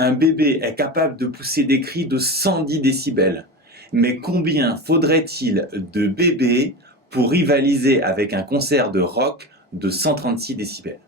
Un bébé est capable de pousser des cris de 110 décibels. Mais combien faudrait-il de bébés pour rivaliser avec un concert de rock de 136 décibels?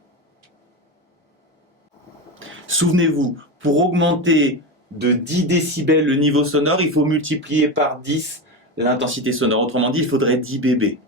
Souvenez-vous, pour augmenter de 10 décibels le niveau sonore, il faut multiplier par 10 l'intensité sonore. Autrement dit, il faudrait 10 bébés.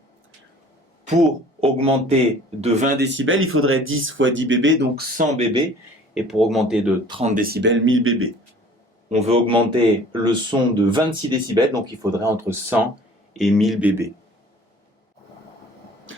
Pour augmenter de 20 décibels, il faudrait 10 fois 10 bébés, donc 100 bébés. Et pour augmenter de 30 décibels, 1000 bébés. On veut augmenter le son de 26 décibels, donc il faudrait entre 100 et 1000 bébés.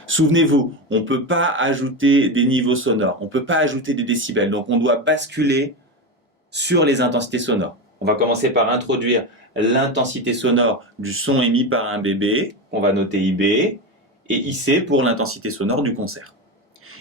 Souvenez-vous, on ne peut pas ajouter des niveaux sonores, on ne peut pas ajouter des décibels, donc on doit basculer sur les intensités sonores. On va commencer par introduire l'intensité sonore du son émis par un bébé, qu'on va noter IB, et IC pour l'intensité sonore du concert.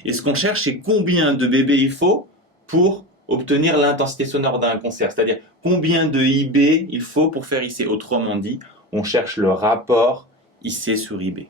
Et ce qu'on cherche, c'est combien de bébés il faut pour obtenir l'intensité sonore d'un concert, c'est-à-dire combien de IB il faut pour faire IC. Autrement dit, on cherche le rapport IC sur IB.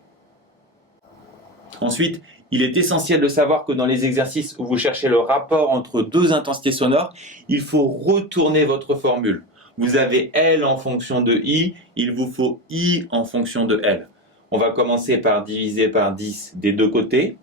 Ensuite, il est essentiel de savoir que dans les exercices où vous cherchez le rapport entre deux intensités sonores, il faut retourner votre formule. Vous avez L en fonction de I, il vous faut I en fonction de L. On va commencer par diviser par 10 des deux côtés.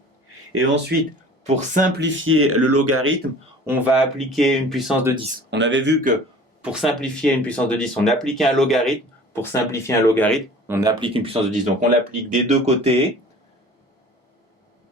Et ensuite, pour simplifier le logarithme, on va appliquer une puissance de 10. On avait vu que pour simplifier une puissance de 10, on appliquait un logarithme. Pour simplifier un logarithme, on applique une puissance de 10. Donc on l'applique des deux côtés.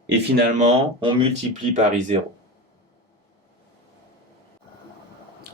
Et finalement, on multiplie par I0.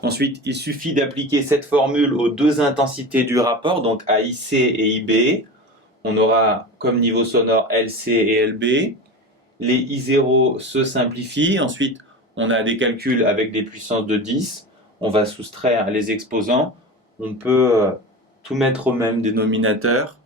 Ensuite, il suffit d'appliquer cette formule aux deux intensités du rapport, donc à IC et IB. On aura comme niveau sonore LC et LB. Les I0 se simplifient. Ensuite, on a des calculs avec des puissances de 10. On va soustraire les exposants. On peut tout mettre au même dénominateur.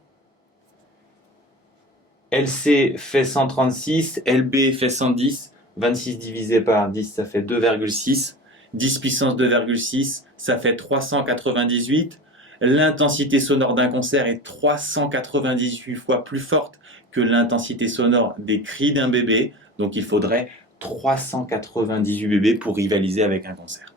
LC fait 136, LB fait 110. 26 divisé par 10, ça fait 2,6. 10 puissance 2,6, ça fait 398. L'intensité sonore d'un concert est 398 fois plus forte que l'intensité sonore des cris d'un bébé. Donc il faudrait 398 bébés pour rivaliser avec un concert.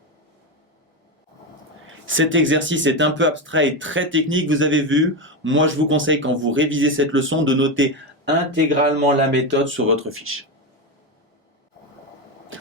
Cet exercice est un peu abstrait et très technique, vous avez vu. Moi, je vous conseille, quand vous révisez cette leçon, de noter intégralement la méthode sur votre fiche.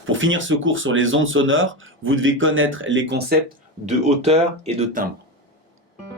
Pour finir ce cours sur les ondes sonores, vous devez connaître les concepts de hauteur et de timbre.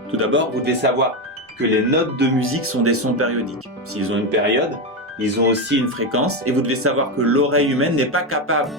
Tout d'abord, vous devez savoir que les notes de musique sont des sons périodiques. S'ils ont une période, ils ont aussi une fréquence. Et vous devez savoir que l'oreille humaine n'est pas capable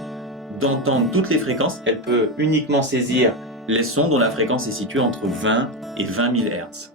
d'entendre toutes les fréquences. Elle peut uniquement saisir les sons dont la fréquence est située entre 20 et 20 000 Hz.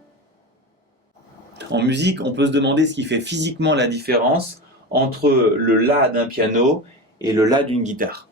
En musique, on peut se demander ce qui fait physiquement la différence entre le La d'un piano et le La d'une guitare.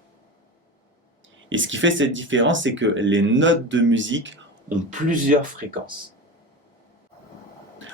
Et ce qui fait cette différence, c'est que les notes de musique ont plusieurs fréquences.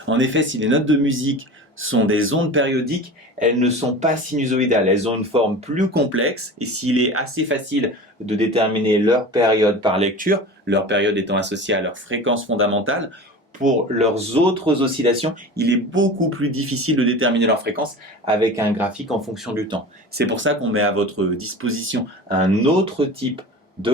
En effet, si les notes de musique sont des ondes périodiques, elles ne sont pas sinusoïdales, elles ont une forme plus complexe, et s'il est assez facile de déterminer leur période par lecture, leur période étant associée à leur fréquence fondamentale, pour leurs autres oscillations, il est beaucoup plus difficile de déterminer leur fréquence avec un graphique en fonction du temps. C'est pour ça qu'on met à votre disposition un autre type de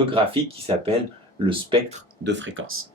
graphique qui s'appelle le spectre de fréquence.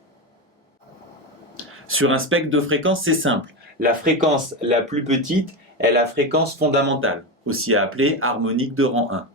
Sur un spectre de fréquence, c'est simple. La fréquence la plus petite est la fréquence fondamentale, aussi appelée harmonique de rang 1.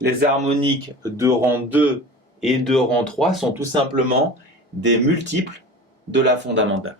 Les harmoniques de rang 2 et de rang 3 sont tout simplement des multiples de la fondamentale.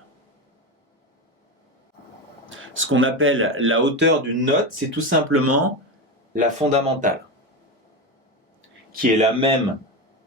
Ce qu'on appelle la hauteur d'une note, c'est tout simplement la fondamentale, qui est la même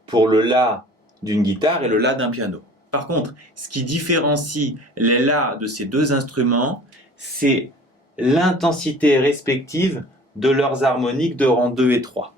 pour le La d'une guitare et le La d'un piano. Par contre, ce qui différencie les La de ces deux instruments, c'est l'intensité respective de leurs harmoniques de rang 2 et 3.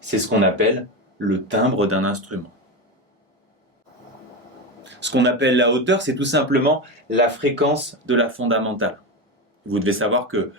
C'est ce qu'on appelle le timbre d'un instrument. Ce qu'on appelle la hauteur, c'est tout simplement la fréquence de la fondamentale. Vous devez savoir que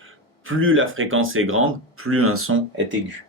plus la fréquence est grande, plus un son est aigu.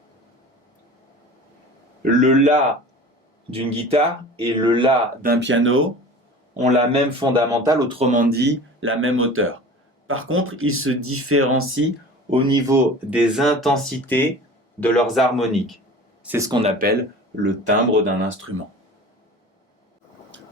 Le La d'une guitare et le La d'un piano ont la même fondamentale, autrement dit, la même hauteur. Par contre, ils se différencient au niveau des intensités de leurs harmoniques. C'est ce qu'on appelle le timbre d'un instrument.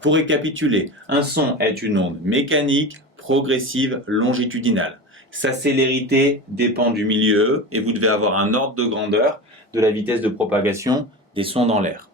Pour récapituler, un son est une onde mécanique, progressive, longitudinale. Sa célérité dépend du milieu et vous devez avoir un ordre de grandeur de la vitesse de propagation des sons dans l'air.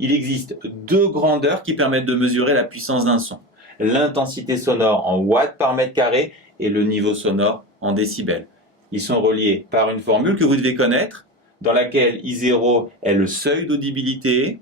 Il existe deux grandeurs qui permettent de mesurer la puissance d'un son. L'intensité sonore en watts par mètre carré et le niveau sonore en décibels. Ils sont reliés par une formule que vous devez connaître, dans laquelle I0 est le seuil d'audibilité.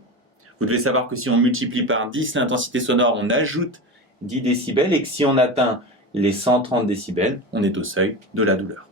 Vous devez savoir que si on multiplie par 10 l'intensité sonore, on ajoute 10 décibels et que si on atteint les 130 décibels, on est au seuil de la douleur.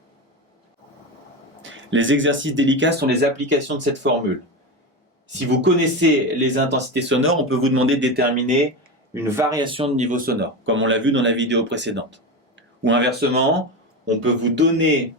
Les exercices délicats sont les applications de cette formule. Si vous connaissez les intensités sonores, on peut vous demander de déterminer une variation de niveau sonore, comme on l'a vu dans la vidéo précédente. Ou inversement, on peut vous donner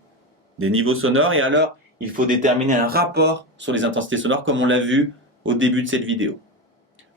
des niveaux sonores et alors il faut déterminer un rapport sur les intensités sonores, comme on l'a vu au début de cette vidéo.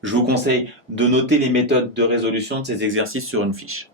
Je vous conseille de noter les méthodes de résolution de ces exercices sur une fiche.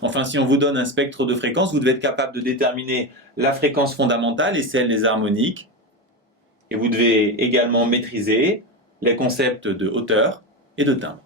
Enfin, si on vous donne un spectre de fréquences, vous devez être capable de déterminer la fréquence fondamentale et celle des harmoniques. Et vous devez également maîtriser les concepts de hauteur et de timbre.